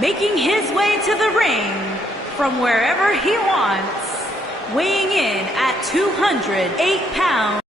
Making his way to the ring from wherever he wants, weighing in at 208 pounds,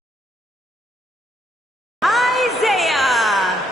Isaiah.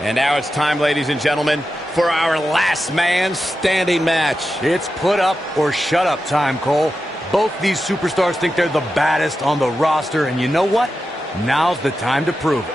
And now it's time, ladies and gentlemen, for our last man standing match. It's put up or shut up time, Cole. Both these superstars think they're the baddest on the roster, and you know what? Now's the time to prove it.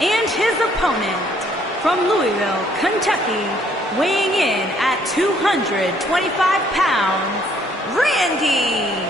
And his opponent from Louisville, Kentucky, weighing in at 225 pounds, Randy.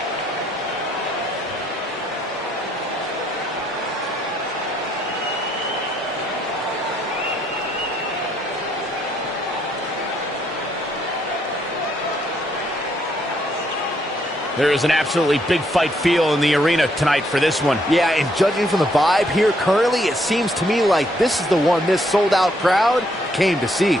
There is an absolutely big fight feel in the arena tonight for this one. Yeah, and judging from the vibe here currently, it seems to me like this is the one this sold-out crowd came to see.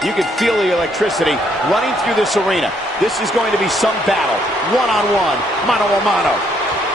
You can feel the electricity running through this arena. This is going to be some battle, one-on-one, mano-a-mano.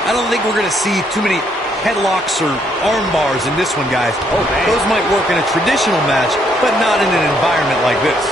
I don't think we're going to see too many headlocks or arm bars in this one, guys. Oh, man. Those might work in a traditional match, but not in an environment like this.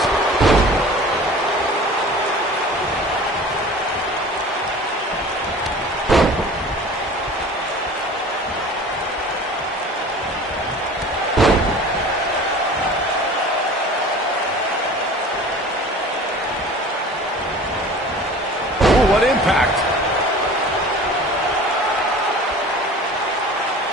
What impact!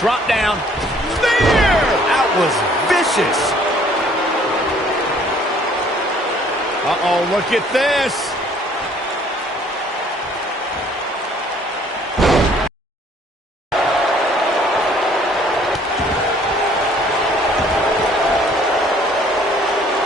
Drop down. There! That was vicious. Uh-oh, look at this.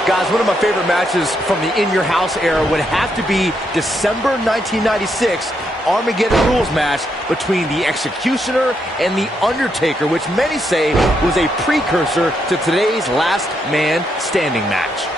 Guys, one of my favorite matches from the In Your House era would have to be December 1996 Armageddon Rules match between the Executioner and the Undertaker, which many say was a precursor to today's Last Man Standing match.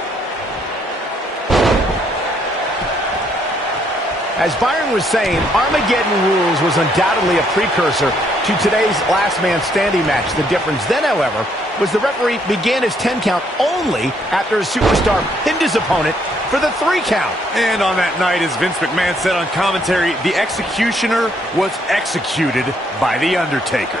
As Byron was saying, Armageddon Rules was undoubtedly a precursor to today's Last Man Standing match. The difference then, however, was the referee began his 10 count only after a superstar pinned his opponent for the 3 count. And on that night, as Vince McMahon said on commentary, the Executioner was executed by the Undertaker.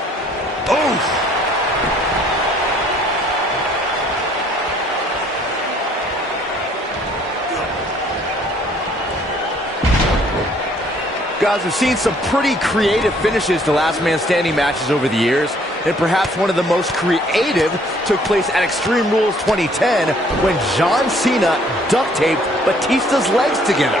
Guys, we've seen some pretty creative finishes to last man standing matches over the years, and perhaps one of the most creative took place at Extreme Rules 2010 when John Cena duct taped Batista's legs together.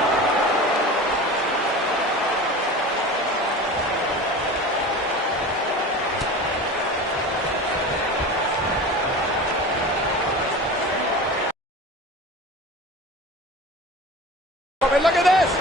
Look at this!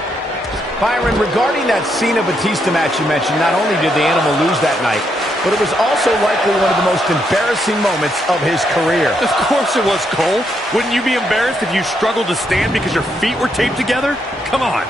Byron, regarding that Cena-Batista match you mentioned, not only did the Animal lose that night, but it was also likely one of the most embarrassing moments of his career. Of course it was, Cole. Wouldn't you be embarrassed if you struggled to stand because your feet were taped together? Come on.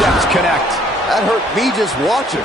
Steps connect. That hurt me just watching.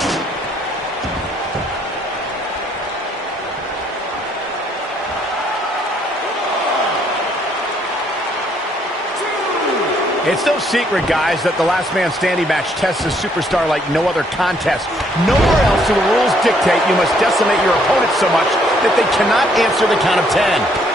It's no secret, guys, that the last man standing match tests a superstar like no other contest. Nowhere else do the rules dictate you must decimate your opponent so much that they cannot answer the count of 10.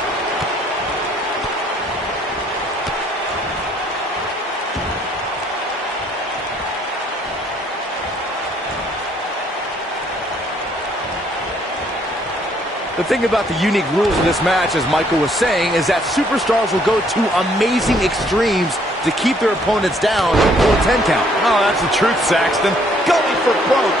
The thing about the unique rules of this match, as Michael was saying, is that superstars will go to amazing extremes to keep their opponents down for a 10 count. Oh, that's the truth, Saxton. Going for broke.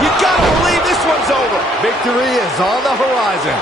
You gotta believe this one's over. Victory is on the horizon.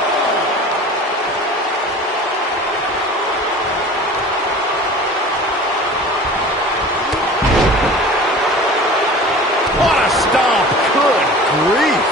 What a stomp! Good grief.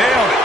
Nailed it.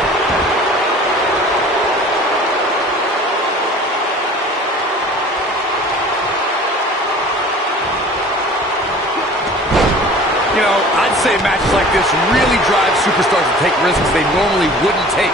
You know, I'd say matches like this really drive superstars to take risks they normally wouldn't take.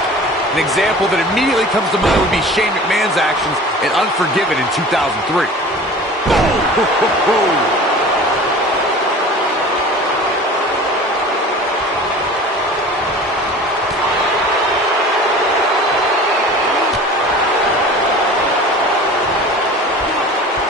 An example that immediately comes to mind would be Shane McMahon's actions in Unforgiven in 2003.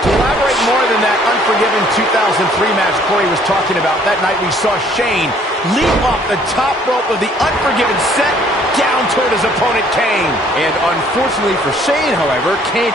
To elaborate more than that Unforgiven 2003 match Corey was talking about, that night we saw Shane leap off the top rope of the Unforgiven set down toward his opponent Kane. And unfortunately for Shane, however, Kane...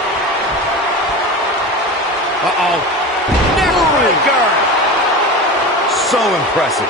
Uh-oh. Neckbreaker! So impressive.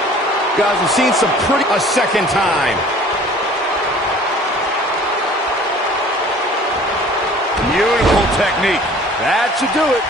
Guys, we've seen some pretty... A second time. Beautiful technique. That should do it.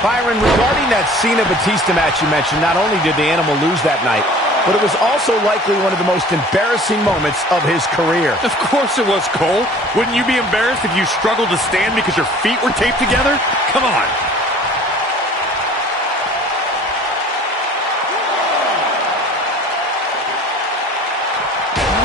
Byron, regarding that Cena-Batista match you mentioned, not only did the Animal lose that night, but it was also likely one of the most embarrassing moments of his career. Of course it was, Cole. Wouldn't you be embarrassed if you struggled to stand because your feet were taped together? Come on.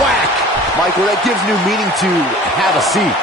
Whack! Michael, that gives new meaning to have a seat.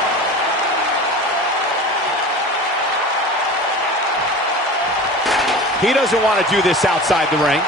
He doesn't want to do this outside the ring.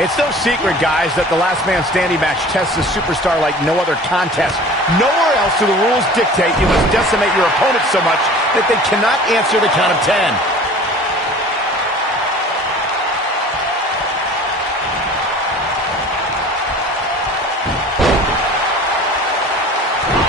It's no secret, guys, that the last man standing match tests a superstar like no other contest. Nowhere else do the rules dictate you must decimate your opponent so much that they cannot answer the count of 10.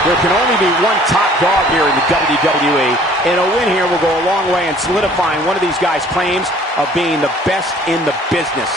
There can only be one top dog here in the WWE, and a win here will go a long way in solidifying one of these guys' claims of being the best in the business.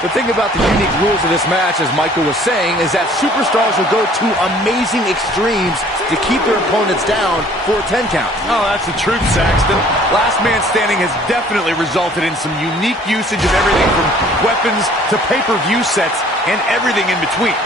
The thing about the unique rules of this match, as Michael was saying, is that superstars will go to amazing extremes to keep their opponents down for a 10 count. Oh, that's the truth, Saxton. Last Man Standing has definitely resulted in some unique usage of everything from weapons to pay-per-view sets and everything in between.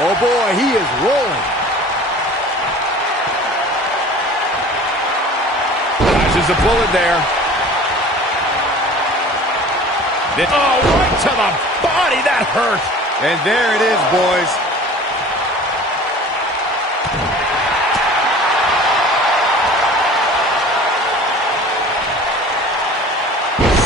Oh boy, he is rolling. a bullet there. Oh, right to the body. That hurt. And there it is, boys.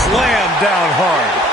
Slam down hard.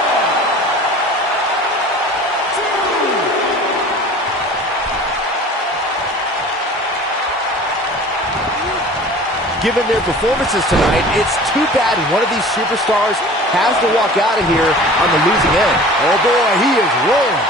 Given their performances tonight, it's too bad one of these superstars has to walk out of here on the losing end. Oh boy, he is rolling.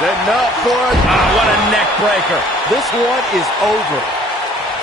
Setting up for it. What a neck breaker. This one is over.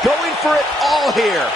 Going for it all here.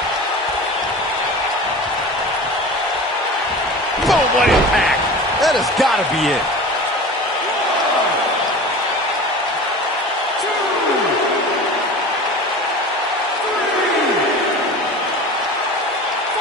Boom, what impact. That has got to be it.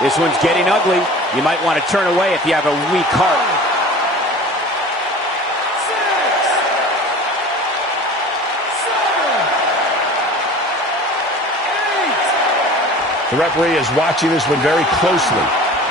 This one's getting ugly. You might want to turn away if you have a weak heart. The referee is watching this one very closely.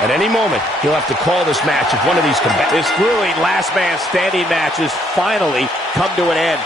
At any moment, he'll have to call this match if one of these combatants. This grueling last man standing match has finally come to an end.